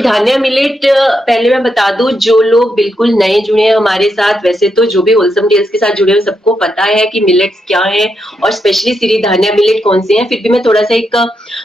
धान्या millet, पहले मैं बता दूं, जो लोग बिल्कुल नए जुड़े हैं हमारे साथ, वैसे तो जो भी होलसम टेल्स के साथ जुड़े हैं सबको पता है कि मिलेट्स क्या है और स्पेशली सिरी धान्या मिलेट कौन से हैं। फिर भी मैं थोड़ा सा एक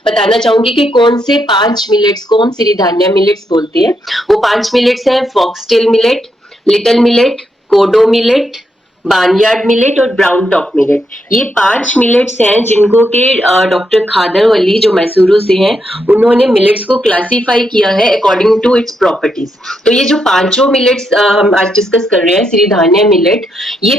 बताना चाहूंगी कि कौन से 5 मिलेट्स को हम सिरी धान्या मिलेट्स बोलते हैं। वो 5 मिलेट्स हैं: फॉक्सटेल मिलेट, लिटिल मिलेट, कोडो मिलेट, बार्नयार्ड मिलेट और ब्राउन टॉप मिलेट। ये 5 मिलेट्स हैं जिनको के डॉक्टर खादरवली जो मैसूरू से हैं, उन्होंने मिलेट्स को क्लासिफाई किया है अकॉर्डिंग टू इट्स प्रॉपर्टीज। तो ये जो पांचों मिलेट्स हम आज डिस्कस कर रहे हैं, सिरीधान्या मिलेट, ये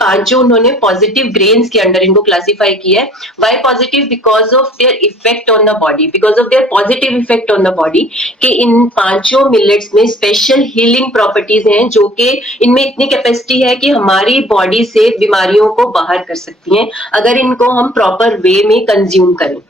पांचों उन्होंने पॉजिटिव ग्रेन्स के अंडर इनको क्लासिफाई किया है। Why positive? Because of their effect on the body, because of their positive effect on the body, कि इन पांचों मिलेट्स में स्पेशल हीलिंग प्रॉपर्टीज हैं, जो कि इनमें इतनी कैपेसिटी है कि हमारी बॉडी से बीमारियों को बाहर कर सकती हैं अगर इनको हम प्रॉपर वे में कंज्यूम करें।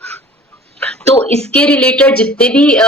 तो इसके रिलेटेड जितने भी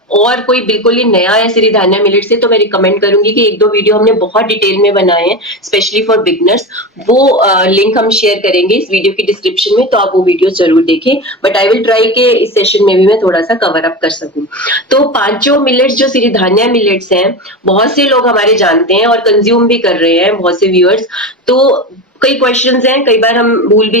और कोई बिल्कुल ही नया है सिरीधान्या मिलेट से, तो मैं रिकमेंड करूंगी कि 1-2 वीडियो हमने बहुत डिटेल में बनाए हैं स्पेशली फॉर बिगनर्स। वो लिंक हम शेयर करेंगे इस वीडियो की डिस्क्रिप्शन में, तो आप वो वीडियो जरूर देखें। बट आई विल ट्राई के इस सेशन में भी मैं थोड़ा सा कवर अप कर सकूं। तो पांचों मिलेट्स जो सिरीधान्या मिलेट्स हैं, बहुत से लोग हमारे जानते हैं और कंज्यूम भी कर रहे हैं, बहुत से व्यूअर्स। तो कई क्वेश्चंस हैं, कई बार हम भूल भी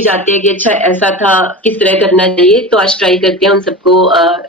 जाते हैं कि अच्छा ऐसा था, किस तरह करना चाहिए। तो आज ट्राई करते हैं उन सबको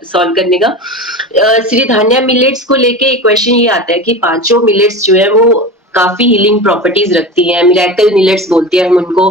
सॉल्व करने का। सिरीधान्या मिलेट्स को लेके एक क्वेश्चन ये आता है कि पांचों मिलेट्स जो है वो काफी हीलिंग प्रॉपर्टीज रखती हैं, मिरेकल मिलेट्स बोलते हैं हम उनको।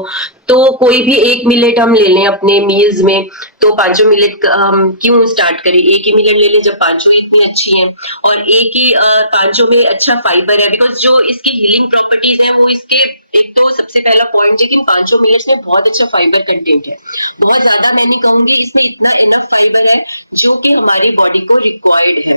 तो कोई भी एक मिलेट हम ले लें अपने मील्स में, तो पांचों मिलेट हम क्यों स्टार्ट करें? एक ही मिलेट ले लें जब पांचों इतनी अच्छी हैं, और एक ही पांचों में अच्छा फाइबर है। बिकॉज जो इसकी हीलिंग प्रॉपर्टीज है वो इसके, एक तो सबसे पहला पॉइंट है कि पांचों मिलेट्स में बहुत अच्छा फाइबर कंटेंट है, बहुत ज्यादा मैं नहीं कहूंगी, इसमें इतना इनफ फाइबर है जो कि हमारी बॉडी को रिक्वायर्ड है।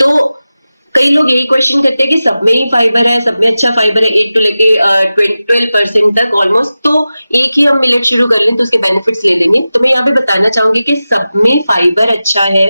तो कई लोग यही क्वेश्चन करते हैं कि सब में ही फाइबर है, सब में अच्छा फाइबर है, 8 to लेके 12% तक ऑलमोस्ट, तो एक ही हम मिलेट शुरू कर लें तो उसके बेनिफिट्स ले लेंगे। तो मैं यहाँ पे बताना चाहूंगी कि सब में फाइबर अच्छा है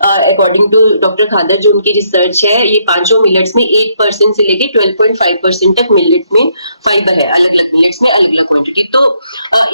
अकॉर्डिंग टू डॉक्टर खादर, जो उनकी रिसर्च है। ये पांचों मिलेट्स में 8% से लेके 12.5% तक मिलेट में फाइबर है, अलग अलग मिलेट्स में अलग अलग क्वांटिटी। तो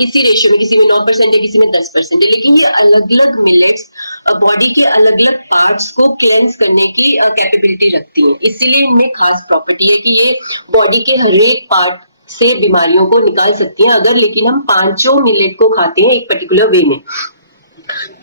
इसी रेशियो में किसी में 9% है, किसी में 10% है, लेकिन ये अलग अलग मिलेट्स बॉडी के अलग अलग पार्ट्स को क्लेंस करने की कैपेबिलिटी रखती हैं। इसीलिए इनमें खास प्रॉपर्टी है कि ये बॉडी के हर एक पार्ट से बीमारियों को निकाल सकती हैं अगर, लेकिन हम पांचों मिलेट को खाते हैं एक पर्टिकुलर वे में।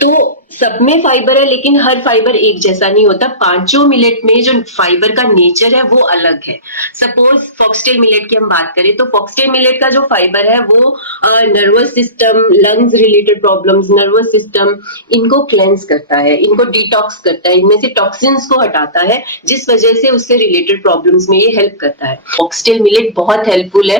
तो सब में फाइबर है, लेकिन हर फाइबर एक जैसा नहीं होता। पांचों मिलेट में जो फाइबर का नेचर है वो अलग है। सपोज फॉक्सटेल मिलेट की हम बात करें, तो फॉक्सटेल मिलेट का जो फाइबर है वो nervous system, lungs related problems, nervous system, इनको क्लेंस करता है, इनको डिटॉक्स करता है, इनमें से टॉक्सिन्स को हटाता है, जिस वजह से उससे रिलेटेड प्रॉब्लम्स में ये हेल्प करता है। फॉक्सटेल मिलेट बहुत हेल्पफुल है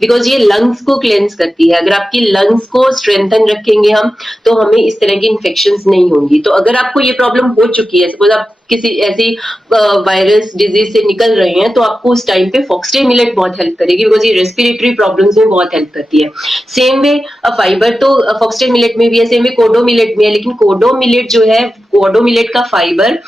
बिकॉज ये लंग्स को क्लेंस करती है। अगर आपकी लंग्स को स्ट्रेंथन रखेंगे हम, तो हमें इस तरह की इन्फेक्शंस नहीं होंगी। तो अगर आपको ये प्रॉब्लम हो चुकी है, सपोज आप किसी ऐसी वायरस डिजीज से निकल रहे हैं, तो आपको उस टाइम पे फॉक्सटेल मिलेट बहुत हेल्प करेगी बिकॉज ये रेस्पिरेटरी प्रॉब्लम्स में बहुत हेल्प करती है। सेम वे फाइबर तो फॉक्सटेल मिलेट में भी है, सेम वे कोडो मिलेट में है, लेकिन कोडो मिलेट जो है, कोडो मिलेट का fibre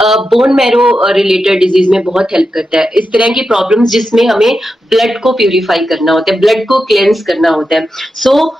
bone marrow related disease में बहुत हेल्प करता है। इस तरह की प्रॉब्लम्स जिसमें हमें ब्लड को प्यूरिफाई करना होता है, ब्लड को क्लेंस करना होता है। सो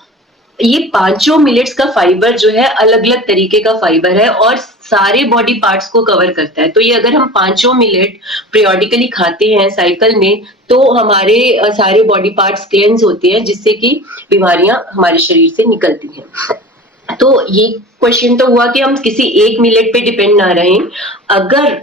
ये पांचों मिलेट्स का फाइबर जो है अलग अलग तरीके का फाइबर है और सारे बॉडी पार्ट्स को कवर करता है। तो ये अगर हम पांचों मिलेट पीरियोडिकली खाते हैं साइकिल में, तो हमारे सारे बॉडी पार्ट्स क्लेंस होते हैं, जिससे कि बीमारियां हमारे शरीर से निकलती हैं। तो ये क्वेश्चन तो हुआ कि हम किसी एक मिलेट पे डिपेंड ना रहें। अगर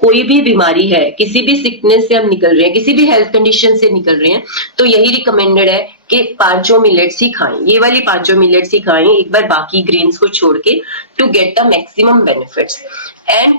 कोई भी बीमारी है, किसी भी सिकनेस से हम निकल रहे हैं, किसी भी हेल्थ कंडीशन से निकल रहे हैं, तो यही रिकमेंडेड है कि पांचों मिलेट्स ही खाएं, ये वाली पांचों मिलेट्स ही खाएं एक बार बाकी ग्रेन्स को छोड़ के, to get the maximum benefits. And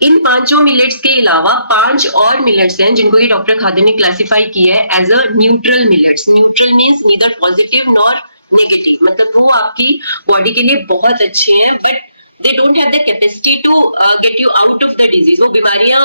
इन पांचों मिलेट्स के अलावा 5 और मिलेट्स हैं जिनको कि डॉक्टर खादर ने क्लासिफाई किया है as a neutral millets. Neutral means neither positive nor negative, मतलब वो आपकी बॉडी के लिए बहुत अच्छे हैं, but they don't have the capacity to get you out of the disease। वो बीमारियां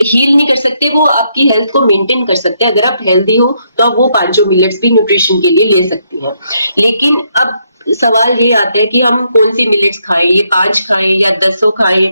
हील नहीं कर सकते, वो आपकी हेल्थ को मेंटेन कर सकते हैं। अगर आप हेल्दी हो तो आप वो पांचों मिलेट्स भी न्यूट्रिशन के लिए ले सकती हो। लेकिन अब सवाल ये आता है कि हम कौन सी मिलेट्स खाएं, ये 5 खाएं या 10 खाएं।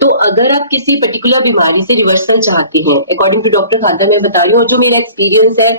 तो अगर आप किसी पर्टिकुलर बीमारी से रिवर्सल चाहते हैं, अकॉर्डिंग टू डॉक्टर खानका मैं बता रही हूँ, और जो मेरा एक्सपीरियंस है,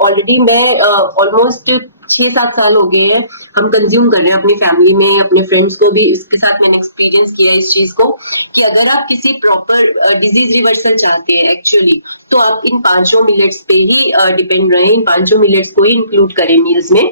ऑलरेडी मैं ऑलमोस्ट 6-7 साल हो गए हैं हम कंज्यूम कर रहे हैं अपनी फैमिली में, अपने फ्रेंड्स को भी इसके साथ मैंने एक्सपीरियंस किया इस चीज को, कि अगर आप किसी प्रॉपर डिजीज रिवर्सल चाहते हैं एक्चुअली, तो आप इन 5 मिलेट्स पे ही डिपेंड रहे, इन 5 मिलेट्स को ही इंक्लूड करें मील्स में।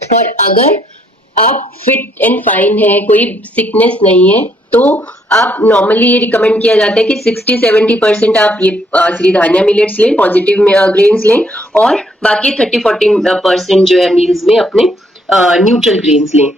और अगर आप फिट एंड फाइन है, कोई सिकनेस नहीं है, तो आप नॉर्मली ये रिकमेंड किया जाता है कि 60-70% आप ये सिरिधान्या मिलेट्स लें, पॉजिटिव ग्रेन्स लें, और बाकी 30-40% जो है मील्स में अपने न्यूट्रल ग्रेन्स लें।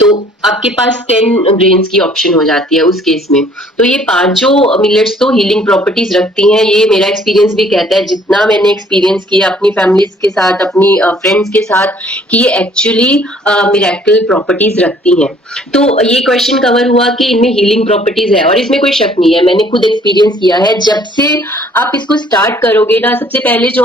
तो आपके पास 10 ग्रेन्स की ऑप्शन हो जाती है उस केस में। तो ये 5 मिलेट्स तो हीलिंग प्रॉपर्टीज रखती हैं, ये मेरा एक्सपीरियंस भी कहता है, जितना मैंने एक्सपीरियंस किया अपनी फैमिलीज के साथ, अपनी फ्रेंड्स के साथ, कि ये एक्चुअली मिरेकल प्रॉपर्टीज रखती हैं। तो ये क्वेश्चन कवर हुआ कि इनमें हीलिंग प्रॉपर्टीज है, और इसमें कोई शक नहीं है, मैंने खुद एक्सपीरियंस किया है। जब से आप इसको स्टार्ट करोगे ना, सबसे पहले जो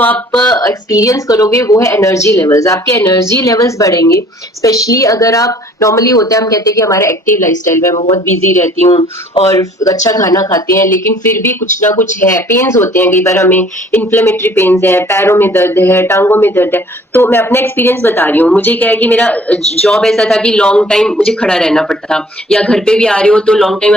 आप एक्सपीरियंस करोगे वो है एनर्जी लेवल्स, आपके एनर्जी लेवल्स बढ़ेंगे। स्पेशली अगर आप नॉर्मली होता है, हम कहते हैं कि हमारा एक्टिव लाइफस्टाइल में बहुत बिजी रहती हूँ और अच्छा खाना खाते हैं, लेकिन फिर भी कुछ ना कुछ है, पेन्स होते हैं, कई बार हमें इन्फ्लेमेटरी पेन्स है, पैरों में दर्द है, टांगों में दर्द है। तो मैं अपना एक्सपीरियंस बता रही हूँ, मुझे क्या है कि मेरा जॉब ऐसा था कि लॉन्ग टाइम मुझे खड़ा रहना पड़ता था, या घर पे भी आ रहे हो तो लॉन्ग टाइम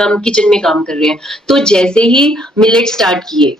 हम किचन में काम कर रहे हैं। तो जैसे ही मिलेट स्टार्ट किए,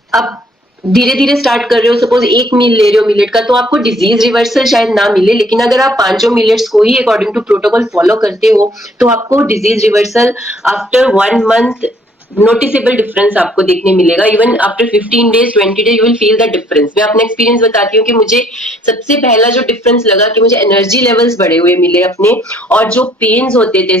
अब धीरे धीरे स्टार्ट कर रहे हो, सपोज 1 मील ले रहे हो मिलेट का, तो आपको डिजीज रिवर्सल शायद ना मिले, लेकिन अगर आप 5 मिलेट्स को ही अकॉर्डिंग टू प्रोटोकॉल फॉलो करते हो, तो आपको disease reversal after 1 month noticeable difference आपको देखने मिलेगा। Even after 15 days 20 days you will feel the difference. मैं अपना एक्सपीरियंस बताती हूँ कि मुझे सबसे पहला जो डिफरेंस लगा कि मुझे एनर्जी लेवल्स बढ़े हुए मिले अपने, और जो पेन्स होते थे,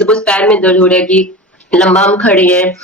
सपोज पैर में दर्द हो रहा है कि लंबा हम खड़े हैं,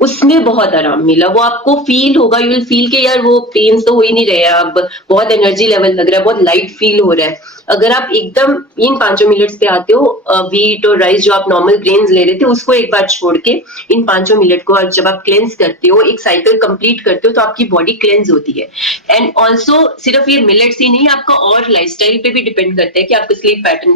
उसमें बहुत आराम मिला। वो आपको फील होगा, यू विल फील कि यार वो पेन्स तो हो ही नहीं रहे, अब बहुत एनर्जी लेवल लग रहा है, बहुत लाइट फील हो रहा है। अगर आप एकदम इन 5 मिलेट्स पे आते हो, व्हीट और राइस जो आप नॉर्मल ग्रेन्स ले रहे थे उसको एक बार छोड़ के इन 5 मिलेट को जब आप क्लेंस करते हो, एक साइकिल कंप्लीट करते हो, तो आपकी बॉडी क्लेंस होती है। एंड ऑल्सो सिर्फ ये मिलेट्स ही नहीं, आपका और लाइफस्टाइल पे भी डिपेंड करता है कि आपका स्लीप पैटर्न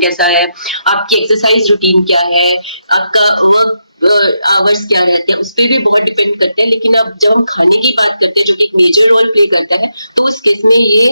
कैसा है, आपकी एक्सरसाइज रूटीन क्या है, आपका वर्क आवर्स क्या रहते हैं, उस पर भी बहुत डिपेंड करता है। लेकिन अब जब हम खाने की बात करते हैं, जो कि एक मेजर रोल प्ले करता है, तो उस केस में ये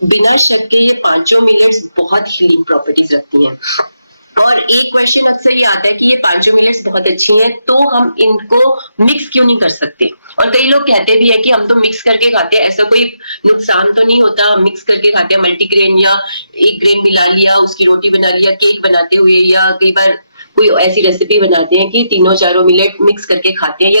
बिना शक के ये 5 मिलेट्स बहुत हीलिंग प्रॉपर्टीज रखती हैं। और एक क्वेश्चन अक्सर ये आता है कि ये 5 मिलेट्स बहुत अच्छी हैं, तो हम इनको मिक्स क्यों नहीं कर सकते? और कई लोग कहते भी है कि हम तो मिक्स करके खाते हैं, ऐसा कोई नुकसान तो नहीं होता, हम मिक्स करके खाते हैं, मल्टीग्रेन या एक ग्रेन मिला लिया, उसकी रोटी बना लिया केक बनाते हुए, या कई बार कोई ऐसी रेसिपी बनाते हैं कि 3-4 मिलेट मिक्स करके खाते हैं, या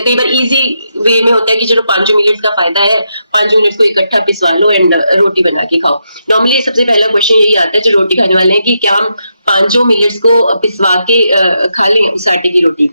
कई बार इजी वे में होता है कि चलो 5 मिलेट्स का फायदा है, 5 मिलेट्स को इकट्ठा पिसवा लो एंड रोटी बना के खाओ। नॉर्मली सबसे पहला क्वेश्चन यही आता है जो रोटी खाने वाले हैं कि क्या हम 5 मिलेट्स को पिसवा के खा लें उस आटे की रोटी?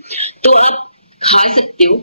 तो आप खा सकते हो,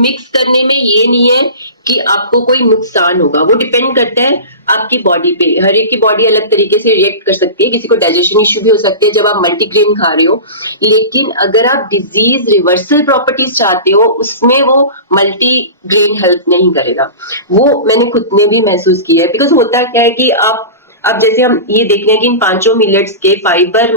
मिक्स करने में ये नहीं है कि आपको कोई नुकसान होगा, वो डिपेंड करता है आपकी बॉडी पे। हर एक की बॉडी अलग तरीके से रिएक्ट कर सकती है, किसी को डाइजेशन इश्यू भी हो सकते हैं जब आप मल्टीग्रेन खा रहे हो। लेकिन अगर आप डिजीज रिवर्सल प्रॉपर्टीज चाहते हो, उसमें वो मल्टीग्रेन हेल्प नहीं करेगा। वो मैंने खुद ने भी महसूस किया है, बिकॉज होता क्या है कि आप अब जैसे हम ये देख रहे हैं कि इन 5 मिलेट्स के फाइबर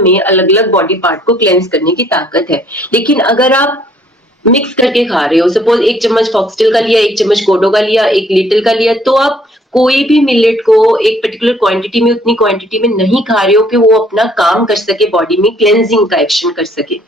में अलग अलग बॉडी पार्ट को क्लेंस करने की ताकत है, लेकिन अगर आप मिक्स करके खा रहे हो, सपोज 1 चम्मच फॉक्सटेल का लिया, 1 चम्मच कोडो का लिया, 1 लिटिल का लिया, तो आप कोई भी मिलेट को एक पर्टिकुलर क्वांटिटी में, उतनी क्वांटिटी में नहीं खा रहे हो कि वो अपना काम कर सके, बॉडी में क्लेंजिंग का एक्शन कर सके,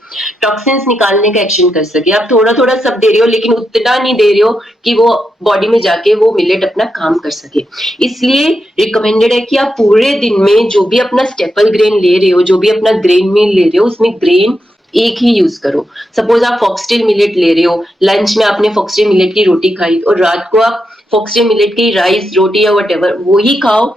टॉक्सिन्स निकालने का एक्शन कर सके। आप थोड़ा थोड़ा सब दे रहे हो, लेकिन उतना नहीं दे रहे हो कि वो बॉडी में जाके वो मिलेट अपना काम कर सके। इसलिए रिकमेंडेड है कि आप पूरे दिन में जो भी अपना स्टेपल ग्रेन ले रहे हो, जो भी अपना ग्रेन मील ले रहे हो, उसमें ग्रेन एक ही यूज करो। सपोज आप फॉक्सटेल मिलेट ले रहे हो, लंच में आपने फॉक्सटेल मिलेट की रोटी खाई, और रात को आप फॉक्सटेल मिलेट की राइस रोटी या व्हाटएवर वो ही खाओ,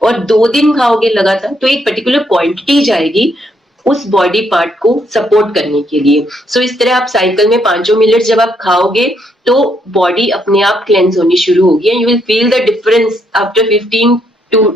और 2 दिन खाओगे लगातार, तो एक पर्टिकुलर क्वांटिटी जाएगी उस बॉडी पार्ट को सपोर्ट करने के लिए। सो इस तरह आप साइकिल में 5 मिलेट जब आप खाओगे, तो बॉडी अपने आप क्लेंस होनी शुरू होगी, and you will feel the difference after 15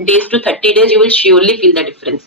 days to 30 days, you will surely feel the difference.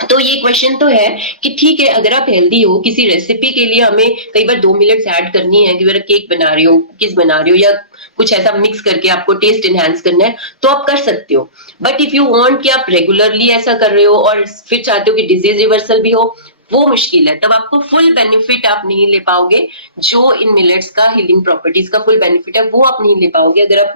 तो ये क्वेश्चन तो है कि ठीक है, अगर आप हेल्दी हो, किसी रेसिपी के लिए हमें कई बार 2 मिलेट्स ऐड करनी है, कि अगर केक बना रही हो, कुकीज बना रही हो, या कुछ ऐसा मिक्स करके आपको टेस्ट एनहांस करना है, तो आप कर सकते हो। बट इफ यू वांट कि आप रेगुलरली ऐसा कर रहे हो और फिर चाहते हो कि डिजीज रिवर्सल भी हो, वो मुश्किल है। तब आपको फुल बेनिफिट आप नहीं ले पाओगे, जो इन मिलेट्स का हीलिंग प्रॉपर्टीज का फुल बेनिफिट है वो आप नहीं ले पाओगे अगर आप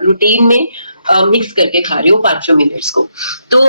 रूटीन में मिक्स करके खा रहे हो 500 मिलेट्स को। तो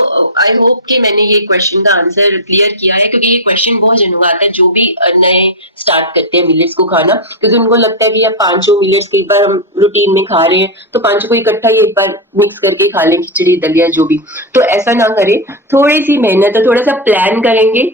आई होप कि मैंने ये क्वेश्चन का आंसर क्लियर किया है, क्योंकि ये क्वेश्चन बहुत जनों आता है जो भी नए स्टार्ट करते हैं मिलेट्स को खाना, क्योंकि उनको लगता है कि यार 500 मिलेट्स कई बार हम रूटीन में खा रहे हैं, तो 500 को इकट्ठा ही एक बार मिक्स करके खा लें, खिचड़ी दलिया जो भी। तो ऐसा ना करें, थोड़ी सी मेहनत है, थोड़ा सा प्लान करेंगे,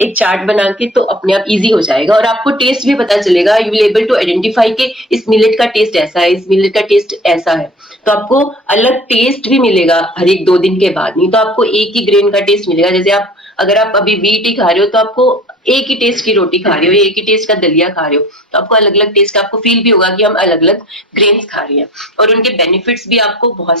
एक चार्ट बना के, तो अपने आप इजी हो जाएगा और आपको टेस्ट भी पता चलेगा। You will able to identify कि इस मिलेट का टेस्ट ऐसा है, इस मिलेट का टेस्ट ऐसा है, तो आपको अलग टेस्ट भी मिलेगा हर एक 2 दिन के बाद। नहीं तो आपको एक ही ग्रेन का टेस्ट मिलेगा। जैसे आप अगर आप अभी व्हीट ही खा रहे हो, तो आपको एक ही टेस्ट की रोटी खा रहे हो, एक ही टेस्ट का दलिया खा रहे हो, तो आपको अलग अलग टेस्ट का आपको फील भी होगा कि हम अलग अलग ग्रेन्स खा रहे हैं, और उनके बेनिफिट्स भी आपको बहुत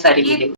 सारे मिलेंगे।